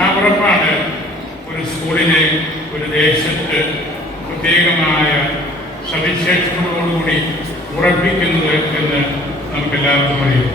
ആ ഉറപ്പാണ് ഒരു സ്കൂളിനെ ഒരു ദേശത്ത് പ്രത്യേകമായ സവിശേഷതകളോടുകൂടി ഉറപ്പിക്കുന്നത് എന്ന് നമുക്കെല്ലാവർക്കും അറിയാം.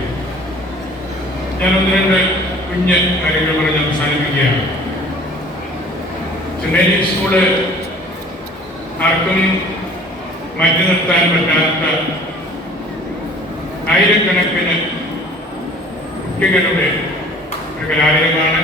ഞാൻ ഒന്ന് രണ്ട് കുഞ്ഞ് കാര്യങ്ങൾ പറഞ്ഞ് അവസാനിപ്പിക്കുകയാണ്. ചെന്നൈ സ്കൂള് ആർക്കും മാറ്റി നിർത്താൻ പറ്റാത്ത ആയിരക്കണക്കിന് കുട്ടികളുടെ ഒരു കലാലയമാണ്.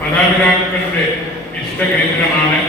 മാതാപിതാക്കളുടെ ഇഷ്ടകേന്ദ്രമാണ്.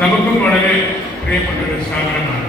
നമുക്കും വളരെ പ്രിയപ്പെട്ട ഒരു സ്ഥാപനമാണ്.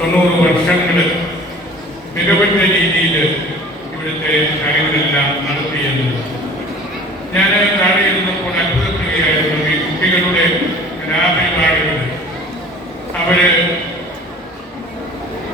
90 വർഷങ്ങൾ മികവുറ്റ രീതിയിൽ ഇവിടുത്തെ കാര്യങ്ങളെല്ലാം നടത്തിയെന്നത് ഞാൻ താഴെ ഇരുന്നപ്പോൾ അത്ഭുതപ്പെടുകയായിരുന്നു. ഈ കുട്ടികളുടെ കലാപരിപാടികൾ അവര്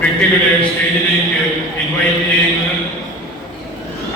വ്യക്തികളെ സ്റ്റേജിലേക്ക് ഇൻവൈറ്റ് ചെയ്യുന്നത്,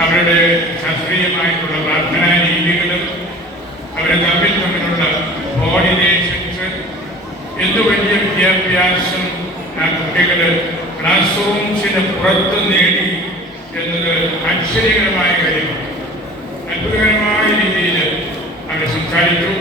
അവരുടെ ശാസ്ത്രീയമായിട്ടുള്ള പ്രാർത്ഥനാ രീതികളും അവരെ തമ്മിലുള്ള കോർഡിനേഷൻസ്, എന്ത് വലിയ വിദ്യാഭ്യാസം ആ കുട്ടികൾ ക്ലാസ് റൂംസിന് പുറത്ത് നേടി എന്നത് ആശ്ചര്യകരമായ കാര്യമാണ്. അത്ഭുതകരമായ രീതിയിൽ അവർ സംസാരിച്ചു,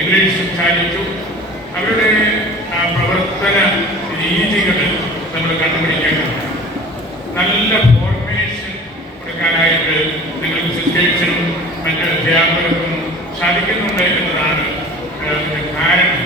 ഇംഗ്ലീഷ് സംസാരിച്ചു. അവരുടെ ആ പ്രവർത്തന രീതികൾ നമ്മൾ കണ്ടുപിടിക്കേണ്ടത്. നല്ല ഫോർമേഷൻ കൊടുക്കാനായിട്ട് നിങ്ങൾക്ക് സിസ്റ്റേഴ്സിനും മറ്റ് അധ്യാപകർക്കും സാധിക്കുന്നുണ്ട് എന്നതാണ് കാരണം.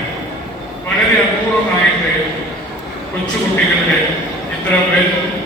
വളരെ അപൂർവമായിട്ട് കൊച്ചുകുട്ടികളുടെ ഇത്ര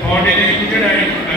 കോർഡിനേറ്റഡ് ആയിട്ടുള്ള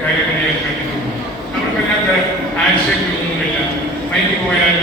കാര്യങ്ങൾ ഞാൻ കണ്ടിട്ടുണ്ട്. അവർക്കതിനകത്ത് ആശയൊന്നുമില്ല. മൈക്ക് പോയാൽ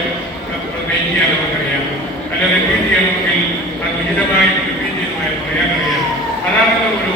വെയിറ്റ് ചെയ്യാൻ നമുക്കറിയാം, അല്ല റിപ്പീറ്റ് ചെയ്യണമെങ്കിൽ അത് ഉചിതമായിട്ട് റിപ്പീറ്റ് ചെയ്യുന്നതായി പറയാനറിയാം. അതാണ് ഒരു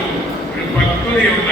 പക്വതയുള്ള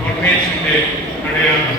ഫോർമേഷൻ്റെ അടയാളം.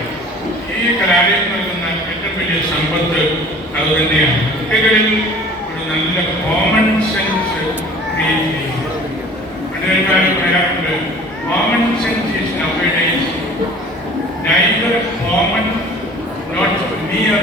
ഈ കലാലയം നൽകുന്ന ഏറ്റവും വലിയ സമ്പത്ത് അത് തന്നെയാണ്. കുട്ടികളിൽ ഒരു നല്ല കോമൺ സെൻസ് ക്രിയേറ്റ് ചെയ്യുക. പണ്ടുകാലം പറയാറുണ്ട്, common sense is nowadays neither common not mere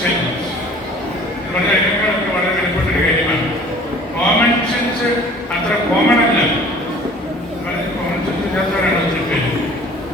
sense. ഇതിനൊക്കെ വളരെ വിലപ്പെട്ടൊരു കാര്യമാണ്. കോമൺ സെൻസ് അത്ര കോമൺ അല്ല. കോമൺ സെൻസ് ഇല്ലാത്തവരാണ് ഒത്തിരി പേര്.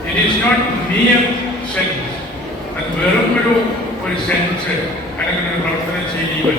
It is not mere sense. അത് വെറും ഒരു സെൻസ് അല്ലെങ്കിൽ ഒരു പ്രവർത്തന ശൈലികൾ.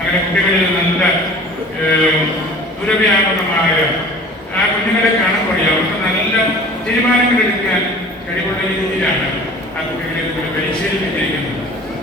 അങ്ങനെ കുട്ടികളിൽ നല്ല ദുരവ്യാപകമായ ആ കുഞ്ഞുങ്ങളെ കാണുമ്പോൾ അവർക്ക് നല്ല തീരുമാനങ്ങൾ എടുക്കാൻ കഴിവുള്ള രീതിയിലാണ് ആ കുട്ടികളെ പരിശീലിപ്പിച്ചിരിക്കുന്നത്.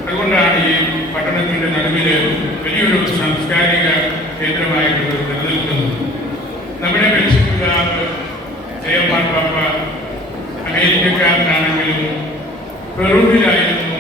അതുകൊണ്ടാണ് ഈ പഠനത്തിൻ്റെ നടുവിൽ വലിയൊരു സാംസ്കാരിക കേന്ദ്രമായിട്ട് നിലനിൽക്കുന്നത്. നമ്മുടെ പരിശീലിതാവ് ജയമാർപ്പാപ്പ അമേരിക്കക്കാരനാണെങ്കിലും പെറുവിലായിരുന്നു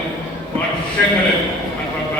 വർഷങ്ങൾ മാർപ്പാപ്പ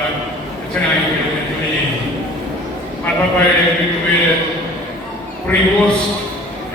അച്ഛനായി ജോലി ചെയ്യുന്നു. മാർപ്പാപ്പയുടെ വീട്ടുപേര് പ്രിവോസ്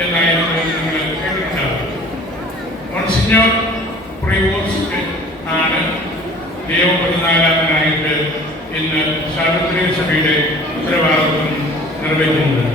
എന്നായിരുന്നു നിങ്ങൾ കേട്ടിട്ടുണ്ടാവും. മോൺസിഞ്ഞോർ പ്രിവോസ്റ്റ് ആണ് ലിയോ 14 ഇന്ന് സ്വാതന്ത്ര്യ സഭയുടെ ഉത്തരവാദിത്വം നിർവഹിക്കുന്നത്.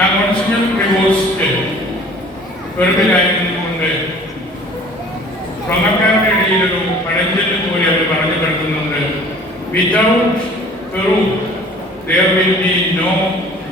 ആ മോൺസിഞ്ഞോർ പ്രിവോസ്റ്റ് വെറുപ്പിലായിരുന്നുകൊണ്ട് സ്വന്തക്കാരുടെ ഇടയിലൊരു പഴഞ്ചൊല്ല് പോലെ അവർ പറഞ്ഞു കേൾക്കുന്നുണ്ട്, വിതൗട്ട് പെറു there will be no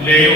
Leo.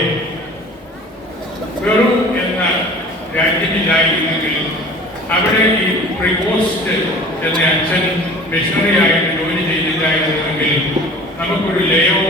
Peru എന്ന രാജ്യമില്ലായിരുന്നെങ്കിൽ അവിടെ ഈ പ്രിവോസ്റ്റ് എന്ന അച്ഛൻ മിഷണറി ആയിട്ട് ജോലി ചെയ്തില്ലായിരുന്നെങ്കിൽ നമുക്കൊരു ലിയോ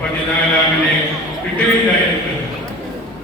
14 കിട്ടുകയില്ലായിരുന്നു.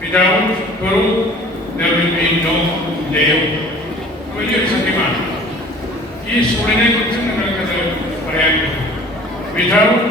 വിതൗട്ട് പെറു there will be no Leo. വലിയൊരു സത്യമാണ്. ഈ സ്കൂളിനെ കുറിച്ച് നിങ്ങൾക്കത് പറയാൻ പറ്റും. വിതൗട്ട്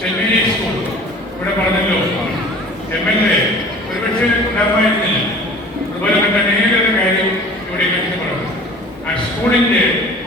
സെന്റ് മേരീസ് സ്കൂൾ ഇവിടെ പറഞ്ഞല്ലോ, MLA ഒരുപക്ഷെ ഉണ്ടാകുമായിരുന്നില്ല. അതുപോലെ തന്നെ അനേക കാര്യം ഇവിടെ എടുത്തു പറഞ്ഞു. ആ സ്കൂളിൻ്റെ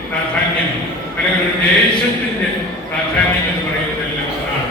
പ്രാധാന്യം അല്ലെങ്കിൽ ഒരു ദേശത്തിൻ്റെ പ്രാധാന്യം എന്ന് പറയുന്നതെല്ലാം ആണ്.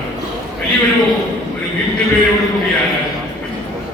വലിയൊരു വീട്ടുപേരോട് കൂടിയാണ്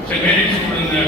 സെന്റ് മേരീസ് സ്കൂൾ എന്ന്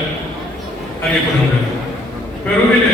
അറിയപ്പെടുന്നത്. പെറുവിൽ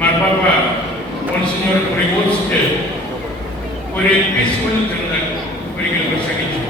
മാർപ്പാപ്പ മോൺസിഞ്ഞോർ പ്രിവോസ്റ്റ് ഒരു LP സ്കൂളിൽ ചെന്ന് ഒരിക്കൽ പ്രസംഗിച്ചു.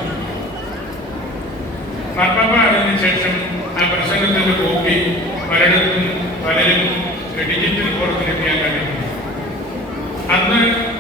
മാർപ്പാപ്പ അതിനുശേഷം ആ പ്രസംഗത്തിൻ്റെ കോപ്പി പലരും ഡിജിറ്റൽ ഫോർമാറ്റിൽ ഞാൻ കണ്ടിട്ടുണ്ട്. അന്ന്